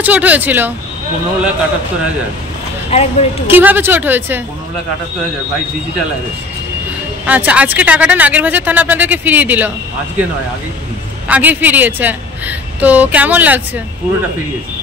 টাকা চোট হয়েছিল? 15,78,000। কিভাবে চোট হয়েছে? 15,78,000 বাই ডিজিটাল অ্যারেস্ট। আচ্ছা, আজকে টাকাটা নাগেরবাজার থানা আপনাদেরকে ফিরিয়ে দিল? আজকে নয়, আগেই ফিরিয়েছে। তো কেমন লাগছে?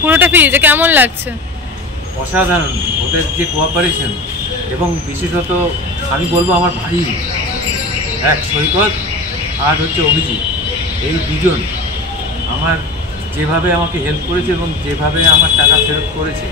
পুরোটা ফিরিয়েছে, কেমন লাগছে? অসাধারণ, ওদের যে কোঅপারেশন এবং বিশেষত আমি বলবো আমার ভাই এক সৈকত আর হচ্ছে অভিজিৎ, এই দুজন আমার যেভাবে আমাকে হেল্প করেছে এবং যেভাবে আমার টাকা ফেরত করেছে,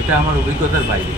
এটা আমার অভিজ্ঞতার বাইরে।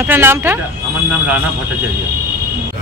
আপনার নামটা? আমার নাম রানা ভট্টাচার্য।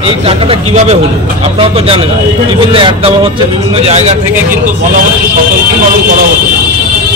এই টাকাটা কিভাবে হলো আপনারা তো জানেন, বিভিন্ন অ্যাড দেওয়া হচ্ছে, বিভিন্ন জায়গা থেকে কিন্তু বলা হচ্ছে সতর্কীকরণ করা হচ্ছে,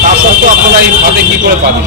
তা সত্ত্বেও আপনারা এই ফাঁদে কী করে পাবেন?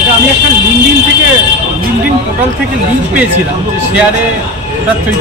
এটা আমি একটা লিঙ্কডিন পোর্টাল থেকে লিঙ্ক পেয়েছিলাম যে শেয়ারে,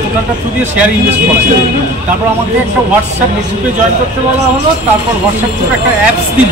পোর্টালটা থ্রু দিয়ে শেয়ার ইনভেস্ট করা যায়। তারপর আমাকে একটা হোয়াটসঅ্যাপ গ্রুপে জয়েন করতে বলা হলো। তারপর হোয়াটসঅ্যাপ গ্রুপে একটা অ্যাপস দিল,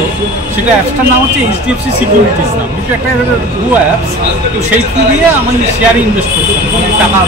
সেটা অ্যাপসটার নাম হচ্ছে HDFC সিকিউরিটিস নাম, দুটো একটা ভুয়ো অ্যাপস। তো সেই থ্রু দিয়ে আমি শেয়ারে ইনভেস্ট করতাম টাকা।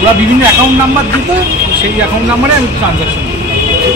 ওরা বিভিন্ন অ্যাকাউন্ট নাম্বার দিত, সেই অ্যাকাউন্ট নাম্বারে আমি ট্রানজাকশন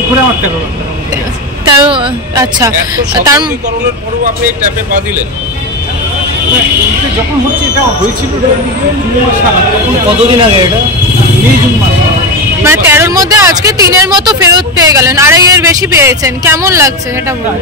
করে আমার 13,00,000 টাকা। আচ্ছা, সতর্কীকরণের পরেও আপনি এই ট্যাপে পা দিলেন? যখন হচ্ছে এটা হয়েছিল কতদিন আগে? এটা এই জুন মাস। মানে 13-র মধ্যে আজকে 3-এর মতো ফেরত পেয়ে গেলেন, আড়াইয়ের বেশি পেয়েছেন, কেমন লাগছে সেটা বলুন।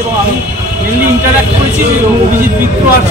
এবং আমি মেনলি ইন্টারাক্ট করেছি অভিজিৎ মিত্র আর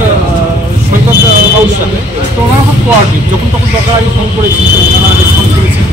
সৈকত বাবুর সাথে। তো ওনারা খুব কোঅর্ডিনেট, যখন তখন দরকার আমি ফোন করেছি, ওনারা রেসপন্স করেছেন,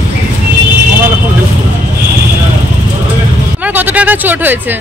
ওনারা খুব হেল্প করেছেন। আমার কত টাকা চোট হয়েছে?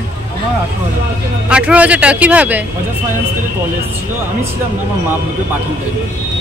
18,000 টাকা। কিভাবে? বাজাজ ফাইন্যান্স থেকে কল এসেছিল, আমি ছিলাম না, আমার মা বুকে পাঠিয়ে দেয়।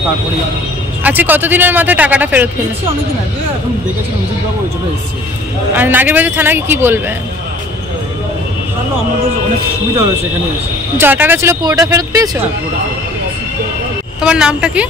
তারপরে আচ্ছা, কতদিনের মাথায় টাকাটা ফেরত পেলেন? অনেকদিন আগে, এখন দেখেছিলাম অভিজিৎ বাবু ওই জন্য এসেছে। আর নাগেরবাজার থানাকে কি বলবে? তাহলে আমাদের অনেক সুবিধা হয়েছে এখানে এসে। যা টাকা ছিল পুরোটা ফেরত পেয়েছো? তোমার নামটা কি?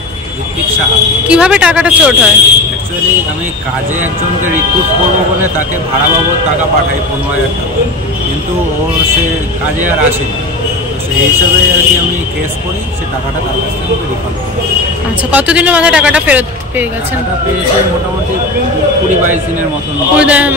ঋত্বিক সাহা। কিভাবে টাকাটা চোট হয়? অ্যাকচুয়ালি আমি কাজে একজনকে রিক্রুট করবো বলে তাকে ভাড়া বাবদ টাকা পাঠাই 15,000 টাকা, কিন্তু ও সে কাজে আর আসেনি। তো সেই হিসাবে আর কি আমি কেস করি, সে টাকাটা তার কাছ থেকে রিফান্ড করি। আচ্ছা, কতদিনের মাথায় টাকাটা ফেরত পেয়ে গেছেন? টাকাটা পেয়েছে মোটামুটি 20-22 দিনের মতন।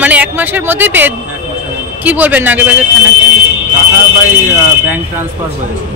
মানে 1 মাসের মধ্যেই পেয়ে? 1 মাসের মধ্যে। কি বলবেন নাগেরবাজার থানাকে? টাকা বাই ব্যাংক ট্রান্সফার হয়েছে।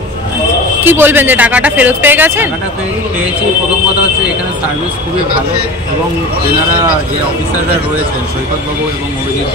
কি বলবেন যে টাকাটা ফেরত পেয়ে গেছেন? টাকাটা পেয়েছি। প্রথম কথা হচ্ছে এখানে সার্ভিস খুবই ভালো, এবং এনারা যে অফিসাররা রয়েছেন সৈকতবাবু এবং অভিজিৎ,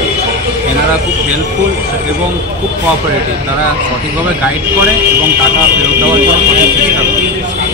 এনারা খুব হেল্পফুল এবং খুব কোঅপারেটিভ। তারা সঠিকভাবে গাইড করে এবং টাকা ফেরত দেওয়ার জন্য সঠিক চেষ্টা করে।